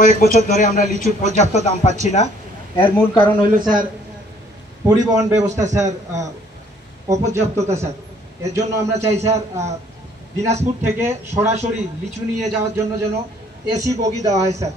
কয়েক বছর ধরে আমরা লিচুর পর্যাপ্ত দাম পাচ্ছি না। এর মূল কারণ হলো স্যার পরিবহন ব্যবস্থা স্যার অপর্যাপ্ততা স্যার। এর জন্য আমরা চাই স্যার দিনাজপুর থেকে সরাসরি লিচু নিয়ে যাওয়ার জন্য যেন এসি বগি দেওয়া হয় স্যার।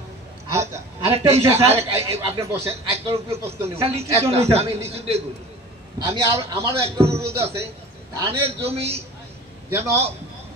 আরেকটা বিষয় স্যার, আপনি বসেন, একটা প্রশ্ন নিব আমি লিচু দিয়ে বলি। আমারও একটা অনুরোধ আছে, ধানের জমি যেন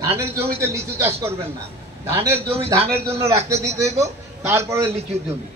ধানের জমিতে লিচু চাষ করবেন না, ধানের জমি ধানের জন্য রাখতে দিতে হইব, তারপরে লিচুর জমি।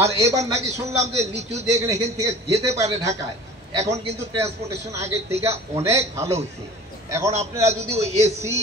আর এবার নাকি শুনলাম যে লিচু যেখানে এখান থেকে যেতে পারে ঢাকায়, এখন কিন্তু ট্রান্সপোর্টেশন আগের থেকে অনেক ভালো হয়েছে। এখন আপনারা যদি ওই এসি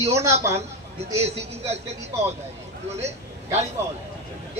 ইও না পান, কিন্তু এসি কিন্তু আজকে পাওয়া যায়, কি বলে গাড়ি পাওয়া যায়,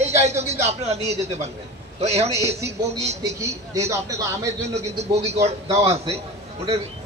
এই গাড়িতেও কিন্তু আপনারা নিয়ে যেতে পারবেন। তো এখন এসি বগি দেখি, যেহেতু আপনাকে আমের জন্য কিন্তু বগি দেওয়া আছে,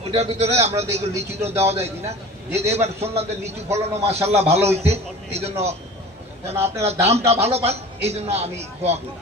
ওটার ভিতরে আমরা দেখি লিচুটা দেওয়া যায় কিনা। যেহেতু এবার শুনলাম যে লিচু ফলনও মাশাআল্লাহ ভালো হয়েছে, এই জন্য যেন আপনারা দামটা ভালো পান, এই জন্য আমি দোয়া করি।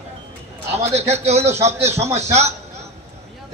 আমাদের ক্ষেত্রে হলো সবচেয়ে সমস্যা,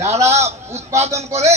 যারা উৎপাদন করে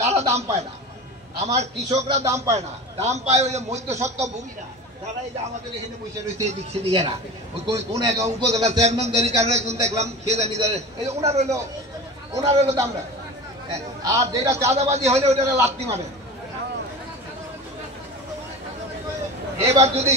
তারা দাম পায় না, আমার কৃষকরা দাম পায় না, দাম পায় ওই যে মধ্যস্বত্ব ভূমিরা, যারা এই যে আমাদের এখানে বসে রয়েছে এই দিক সেদিকে না, ওই কোন এক উপজেলা চেয়ারম্যান জানি কারণ একজন দেখলাম, সে জানি ওনার হইলো দামটা। আর যেটা চাঁদাবাজি হইলে ওইটা লাত্তি মারে। এবার যদি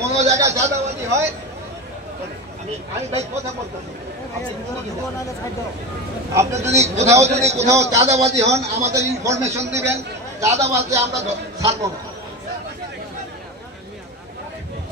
কোনো জায়গায় চাঁদাবাজি হয়, আমি ভাই কথা বলতেছি, আপনি যদি কোথাও চাঁদাবাজি হন আমাদের ইনফরমেশন দিবেন, চাঁদাবাজি আমরা ছাড়বো না।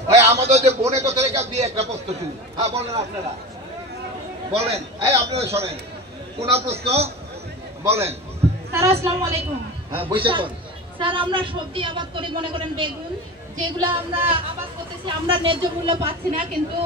ভাই আমাদের যে বনে কথা দিয়ে একটা প্রশ্ন শুনি। হ্যাঁ বলেন, আপনারা বলেন, এই আপনারা শোনেন, কোন প্রশ্ন বলেন। স্যার আসসালামু আলাইকুম। হ্যাঁ বসে বলেন। স্যার আমরা সবজি আবাদ করি, মনে করেন বেগুন, যেগুলো আমরা আবাদ করতেছি আমরা ন্যায্য মূল্য পাচ্ছি না, কিন্তু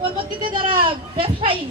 পরবর্তীতে যারা ব্যবসায়ী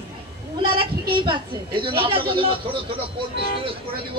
ওনারা ঠিকই পাচ্ছে। এটার জন্য ছোট ছোট কোল্ড স্টোরেজ করে দিব,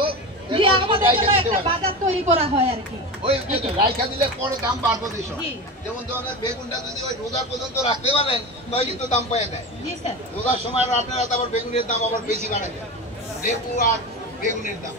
যে আমাদের জন্য একটা বাজার তৈরি করা হয় আর কি। ওই রাইখা দিলে পরে দাম বাড়বে দেশ। যেমন ধরনের বেগুনটা যদি ওই রোজা পর্যন্ত রাখতে পারেন তাহলে কিন্তু দাম পেয়ে দেয়। জি স্যার। রোজার সময় আপনারা আবার বেগুনের দাম আবার বেশি বাড়ায় দেয়, লেবু আর বেগুনের দাম।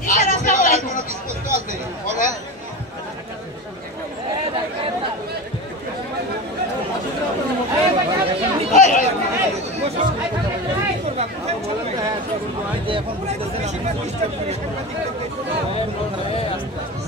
জি স্যার আসসালামু আলাইকুম। কোনো কিছু করতে আছে বলেন।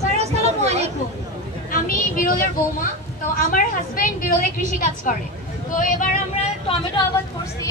স্যার আসসালামু আলাইকুম, আমি বিরলের বৌমা। তো আমার হাজবেন্ড বিরলে কৃষি কাজ করে। তো এবার আমরা টমেটো আবাদ করছি,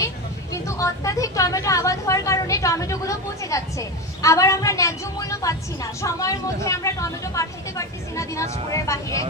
কিন্তু অত্যাধিক টমেটো আবাদ হওয়ার কারণে টমেটোগুলো পচে যাচ্ছে। আবার আমরা ন্যায্য মূল্য পাচ্ছি না, সময়ের মধ্যে আমরা টমেটো পাঠাতে পারতেছি না দিনাজপুরের বাহিরে।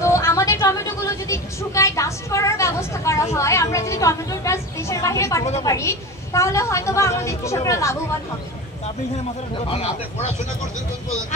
তো আমাদের টমেটোগুলো যদি শুকায় ডাস্ট করার ব্যবস্থা করা হয়, আমরা যদি টমেটোটা দেশের বাহিরে পাঠাতে পারি, তাহলে হয়তোবা আমাদের কৃষকরা লাভবান হবে।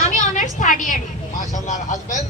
আমি অনার্স 3rd ইয়ারে। মাশাআল্লাহ। আর হাজবেন্ড?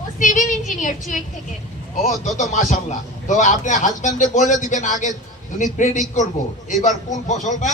ও সিভিল ইঞ্জিনিয়ার চুয়েট থেকে। ও তো মাশাআল্লাহ। তো আপনি হাজবেন্ডে বলে দিবেন আগে, উনি প্রেডিক্ট করব এবার কোন ফসলটা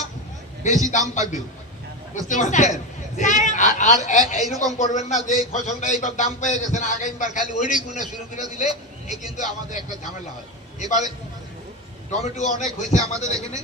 বেশি দাম পাবে, বুঝতে পারছেন? আর এইরকম করবেন না যে এই ফসলটা এবার দাম পেয়ে গেছে না, আগামীবার খালি ওইটাই গুনে শুরু করে দিলে এই কিন্তু আমাদের একটা ঝামেলা হয়। এবারে টমেটো অনেক হয়েছে আমাদের এখানে,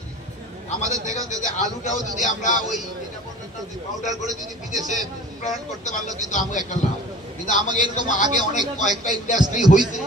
আমাদের দেখেন যদি আলুটাও যদি আমরা ওই পাউডার করে যদি বিদেশে প্রেরণ করতে পারলো কিন্তু আমাকে একটা লাভ। কিন্তু আমাকে এরকম আগে অনেক কয়েকটা ইন্ডাস্ট্রি হয়েছে,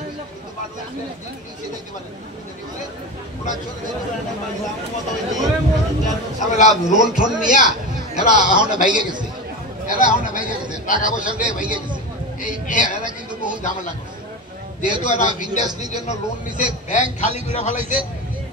লোন টোন নিয়ে এরা এখন ভেঙে গেছে, টাকা পয়সা নিয়ে ভেঙে গেছে। এরা কিন্তু বহু ঝামেলা করছে, যেহেতু এরা ইন্ডাস্ট্রির জন্য লোন নিছে, ব্যাংক খালি করে ফেলাইছে,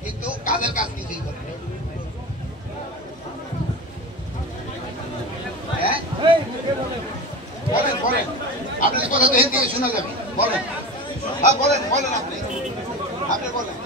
কিন্তু কাজের কাজ কিছুই করে। বলেন বলেন, আপনার কথা তো হিন্দি শোনা যাবে, বলেন। হ্যাঁ বলেন আপনি বলেন।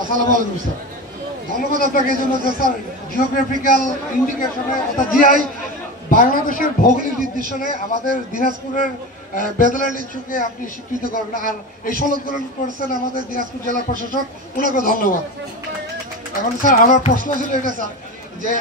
আসসালামু আলাইকুম স্যার, ধন্যবাদ আপনাকে এই জন্য যে স্যার জিওগ্রাফিক্যাল ইন্ডিকেশনে অর্থাৎ জিআই বাংলাদেশের ভৌগোলিক নির্দেশনে আমাদের দিনাজপুরের বেদলা লিচুকে আপনি স্বীকৃতি করবেন, আর এই সংরক্ষণ করেছেন আমাদের দিনাজপুর জেলা প্রশাসক, ওনাকে ধন্যবাদ। এখন স্যার আমার প্রশ্ন ছিল এটা স্যার, যে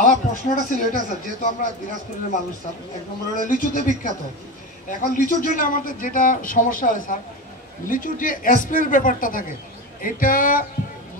আমার প্রশ্নটা ছিল এটা স্যার, যেহেতু আমরা দিনাজপুরের মানুষ স্যার, 1 নম্বর হলো লিচুতে বিখ্যাত। এখন লিচুর জন্য আমাদের যেটা সমস্যা হয় স্যার, লিচুর যে স্প্রের ব্যাপারটা থাকে, এটা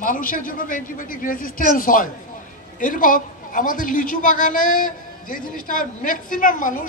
মানুষের জন্য অ্যান্টিবায়োটিক রেজিস্ট্যান্স হয়। এরকম আমাদের লিচু বাগানে যে জিনিসটা ম্যাক্সিমাম মানুষ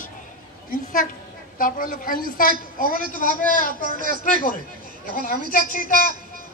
ইনফ্যাক্ট তারপরে হলো ফাঙ্গিসাইড অগণিতভাবে আপনার হলো স্প্রে করে। এখন আমি চাচ্ছি এটা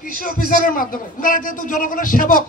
কৃষি অফিসারের মাধ্যমে, ওনারা যেহেতু জনগণের সেবক,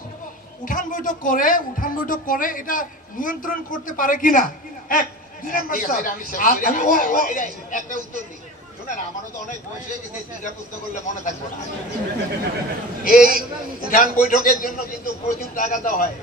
উঠান বৈঠক করে এটা নিয়ন্ত্রণ করতে পারে কিনা। এক, দুই নম্বর স্যার একটা উত্তর দিই, শোনেন আমারও তো অনেক বয়স হয়ে গেছে, দুইটা প্রশ্ন করলে মনে থাকবে না। এই উঠান বৈঠকের জন্য কিন্তু প্রচুর টাকা দেওয়া হয়।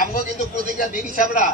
আমগো কিন্তু প্রতিটা দিদি সাহেবরা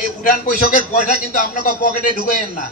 এই উঠান বৈঠকের পয়সা কিন্তু আপনাকে পকেটে ঢুকাইয়েন না,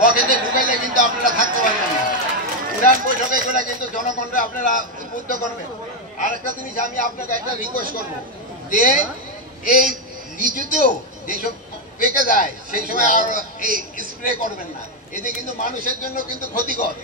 পকেটে ঢুকাইলে কিন্তু আপনারা থাকতে পারবেন না। উঠান বৈঠকে করে কিন্তু জনগণরা আপনারা উদ্বুদ্ধ করবেন। আর একটা জিনিস আমি আপনাকে একটা রিকোয়েস্ট করবো যে এই লিচুতেও যেসব পেকে যায় সেই সময় আর এই স্প্রে করবেন না, এতে কিন্তু মানুষের জন্য কিন্তু ক্ষতিকর।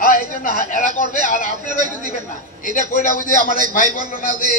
হ্যাঁ, এই জন্য এরা করবে আর আপনারাও একটু দিবেন না। এটা কইরা ওই যে আমার এক ভাই বললো না যে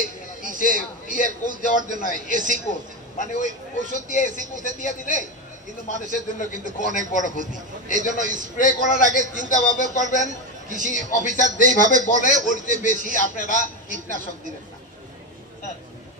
কোচ দেওয়ার জন্য এসি কোচ, মানে ওই ঔষধ দিয়ে এসি কোচে দিয়ে দিলে কিন্তু মানুষের জন্য কিন্তু অনেক বড় ক্ষতি। এই জন্য স্প্রে করার আগে চিন্তা ভাবে করবেন, কৃষি অফিসার যেইভাবে বলে ওর চেয়ে বেশি আপনারা কীটনাশক দিবেন না।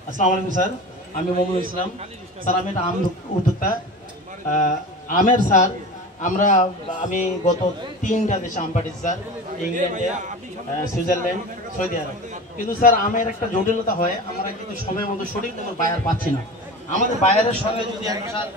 আসসালামু আলাইকুম স্যার, আমি মোহাম্মদ ইসলাম স্যার। আমি একটা আম উদ্যোক্তা। আমের স্যার আমি গত 3টা দেশে আম পাঠিয়েছি স্যার, ইংল্যান্ডে, সুইজারল্যান্ড, সৌদি আরব। কিন্তু স্যার আমের একটা জটিলতা হয়, আমরা কিন্তু সময় মতো সঠিক কোনো বায়ার পাচ্ছি না। আমাদের বায়ারের সঙ্গে যদি একটা স্যার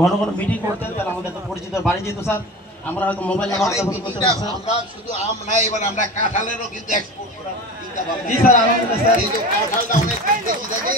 ঘন ঘন মিটিং করতেন তাহলে আমাদের একটা পরিচিত বাড়ি যেত স্যার। আমরা হয়তো মোবাইলে আমরা শুধু আম নাই, এবার আমরা কাঁঠালেরও কিন্তু এক্সপোর্ট করার চিন্তা ভাবনা। জি স্যার, আলহামদুলিল্লাহ স্যার। কিন্তু কাঁঠালটা অনেক বেশি থাকে,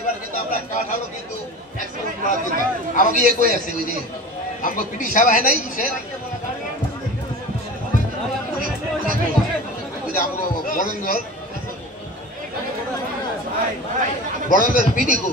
এবার কিন্তু আমরা কাঁঠালও কিন্তু এক্সপোর্ট করার চিন্তা। আমাকে ইয়ে কই আছে ওই যে আমাকে পিটি সাহেব হয় নাই সে ওই যে আমাকে বরেন্দ্র পিডিকো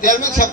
চেয়ারম্যান সাহেব,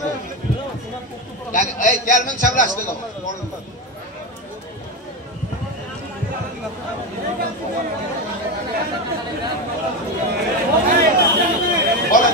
এই চেয়ারম্যান সাহেব আসতে দাও। বলেন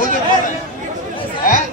হুজুর বলেন। হ্যাঁ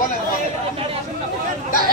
বলেন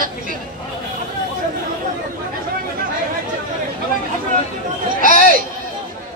এক মিনিট। এই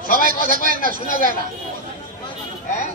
সবাই কথা কয়েন না, শোনা যায় না। হ্যাঁ